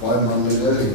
պայմանները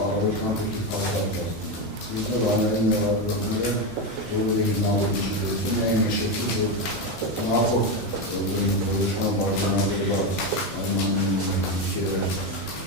աղավետքան պետքի պաստարկված։ Իզնով անային նեղավորները, որը հիմնավորիչ դեպքում էին նշեցի, որ նախորդ որոշման բարձրանալով պայմանները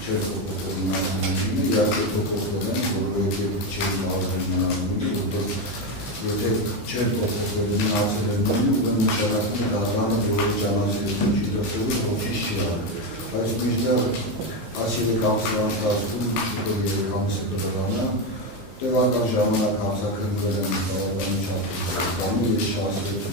չէր փոխվել նրանցին, իհարկե փոխվել են, որովհետև չէր մարզել նրանցին, որտեղ եթե չէր փոխվել մնացել են նույնը, ուրեմն նշանակում է դառնալը, որը ճանաչելիություն չի դրսևորում, ոչինչ չի արել։ Բայց մինչդեռ այս 3 ամսվա ընթացքում շուտով 3 ամսը կլրանա, տևական ժամանակ հանձնարարվել են բավականին չափով, ես չասել եմ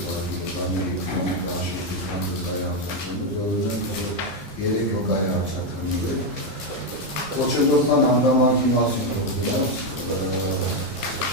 Կոչենդոտման հանդամանքի մասին պրոբիլած,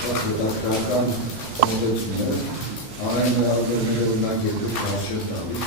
շատ հետաքրական մոտեցում է, անային նրավերները ունակ երկու կաշեր տալիս,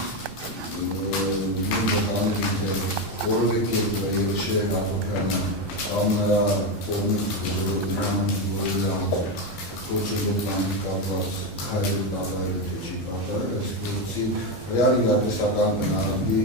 որովեք երկշե հատոքյանը կամ նրա կողմից կոչենդոտման կապված քայլը կատարել թե չի կատարել, այս գործի ռեալ իրատեսական բնարամբի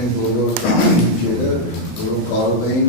են բոլոր ինքերը, որոնք կարող էին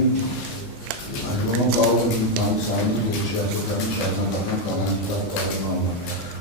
բանիսանի երկշայթոքյանի շարունակական կալանքի տակ պարենալման,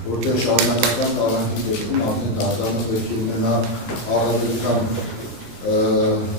որտեղ շարունակական կալանքի դեպքում արդեն դատարանը պետք է ունենա առավելական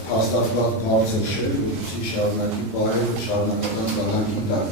հաստատված բարձր շեր, որպեսզի շարունակի պահել շարունակական կալանքի տակ։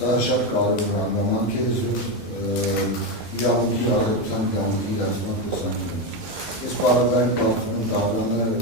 Սա շատ կարևոր հանգամանք է իրավունքի ազատության իրավունքի իրացման տեսանկյունից։ Ես պարագային կարծում եմ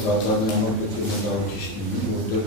դատարանի համար պետք է մտահոգիչ լինի, որտեղ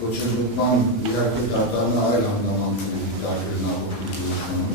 կոչենդոտման իհարկե դատարանը այլ հանգամանքների տարբեր նախորդի դուրսանում,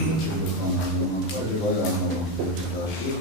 կոչենդոտման հանգամանքներ եւ այլ հանգամանքների տարբեր,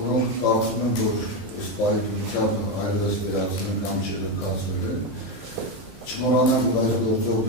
որոնք կարծում եմ, որ սպայի դուրսյալ այլևս վերացնել կամ չլկացվել են։ Չմոռանանք, որ այս գործով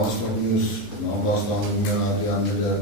անցնող մյուս ամբաստանումներ ադյանները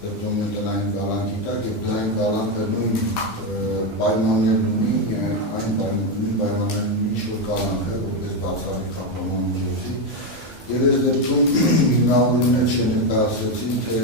դեպքում են տնային կալանքի տակ եւ տնային կալանքը նույն պայմաններն ունի, այն պայմաններն ինչ-որ կալանք է, որպես բացառիկ կապրաման միջոցի։ Եվ այս դեպքում հիմնավորումներ չներկայացրեցին, թե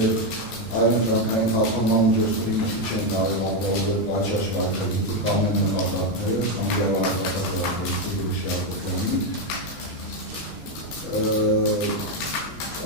այլ կյանքային կապրաման միջոցների ինչու չեն կարող ապահովել պատշաճ վարկագիծը կամ են նպատակները, կամ գավառակատար վարկագիծը երկշայթոքյանի։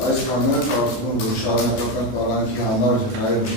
Այս բանը կարծում եմ, որ շարունակական կալանքի համար նաև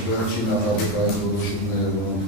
վերջին նախադեպային որոշումները, որոնք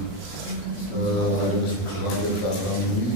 այլևս մշտական դատարանում ունի,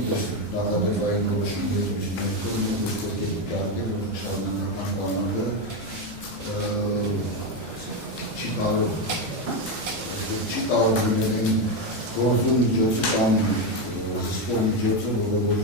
նախադեպային որոշումների միջոցով պետք է դիտարկել, որ շարունակական կալանքը չի կարող լինել գործում միջոցը կամ զսպող միջոցը, որը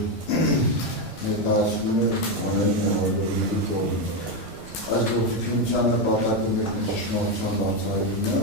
ներկայացնում է անային նվարվերների կողմից։ Այս գործությունության նպատակը մեկն է ճշմարտության բացահայտումը,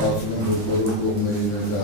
կարծում եմ, որ բոլոր կողմերին դա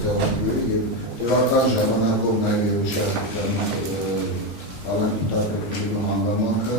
ձեռնարկվել է եւ տևական ժամանակով նաեւ երկշայթոքյանի կալանքի տարբերակելու հանգամանքը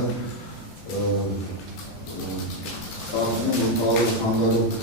կարծում եմ, որ կարող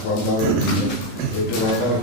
խանգարող լինել, հետևաբար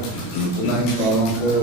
տնային կալանքը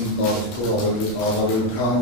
իմ կարծիքով առավել քան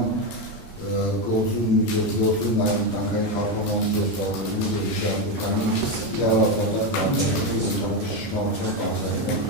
գործում նաև տանկային կարգավորման միջոց բավարարելու երկշայթոքյանի իրավապատակ բարձրացնելու շշմարության բացահայտման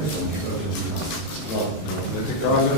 Եթե կարելի է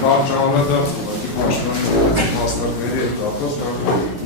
Վարջանադը պաշտպանների մասնակների հետ կապված,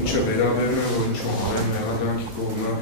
ինչը վերաբերում է, որ ինչ-որ անային նեղադրանքի կողմը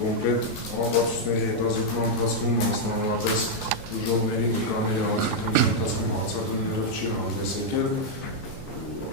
կոնկրետ ապացույցների հետազոտման ընթացքում մասնավորապես ուժողների նկարների հարցությունների ընթացքում հացադուներով չի հանդես եկել,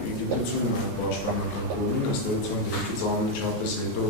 իգիտություն պաշտպանական կողմին, ըստ էության դեպքից անմիջապես հետո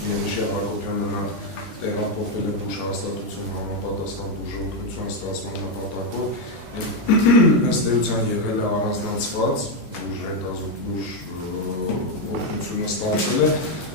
Երիշե Հակոբյանը նա տեղափոխվել է բուժհաստատություն համապատասխան բուժօգնության ստացման նպատակով, ըստ էության եղել է առանձնացված բուժօգնությունը ստացել է,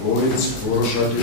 որից որոշակի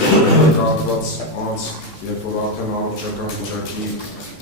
կարգված անց, երբ որ արդեն առողջական վիճակի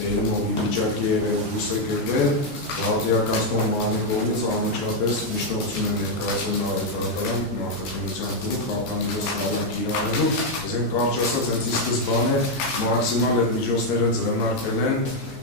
վիճակի դուրս է գրվել, ռադիակացնող մարմնի կողմից անմիջապես միջնորդություն է ներկայացել նավետարատարան նախաձեռնության կողմից խախտանելով կալանքի իրավունքները, այսինքն կարճ ասած հենց ի սկզբանե մաքսիմալ այդ միջոցները ձեռնարկվել են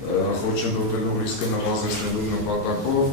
խոչընդոտելու ռիսկը նվազեցնելու նպատակով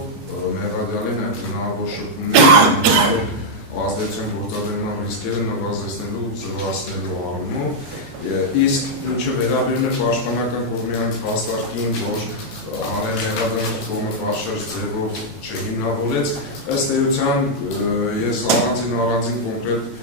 մեղադրանին այդ հնարավոր շփումներ ազդեցության գործադրման ռիսկերը նվազեցնելու ու զրկացնելու առումով, իսկ ինչը վերաբերում է պաշտպանական կողմի այն հաստատին, որ Արեն Մեղադյանը կողմը պաշար ձևով չհիմնավորեց, ըստ էության ես առանձին կոնկրետ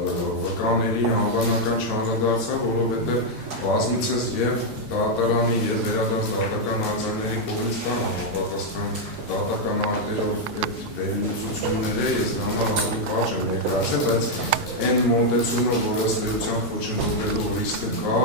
վկաների անվանական չանդրադարձա, որովհետև բազմիցս եւ դատարանի եւ վերադարձ դատական արձանների կողմից կան համապատասխան դատական ակտերով վերլուծությունները, ես համար ավելի կարճ եմ ներկայացրել, բայց այն մոտեցումը, որ ըստ էության խոչընդոտելու ռիսկը կա,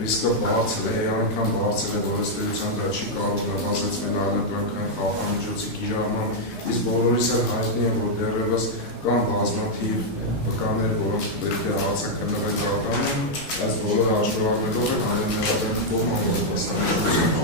ռիսկը բարձր է, այնքան բարձր է, որ ըստ էության դա չի կարող նվազեցնել այլընտրանքային խաղամիջոցի կիրառման, իսկ բոլորիս էլ հայտնի է, որ դեռևս կան բազմաթիվ վկաներ, որոնք պետք է հարձակնվել դատարանում, այս բոլորը հաշվարկելով են Արեն Մեղադյանի կողմը համապատասխանատվության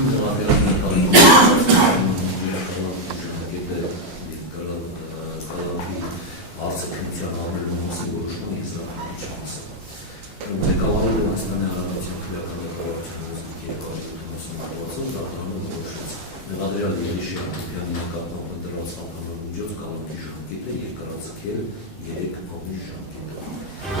Միջոց կանոնի ժամկետը երկարացնել 3 ամիս ժամկետը։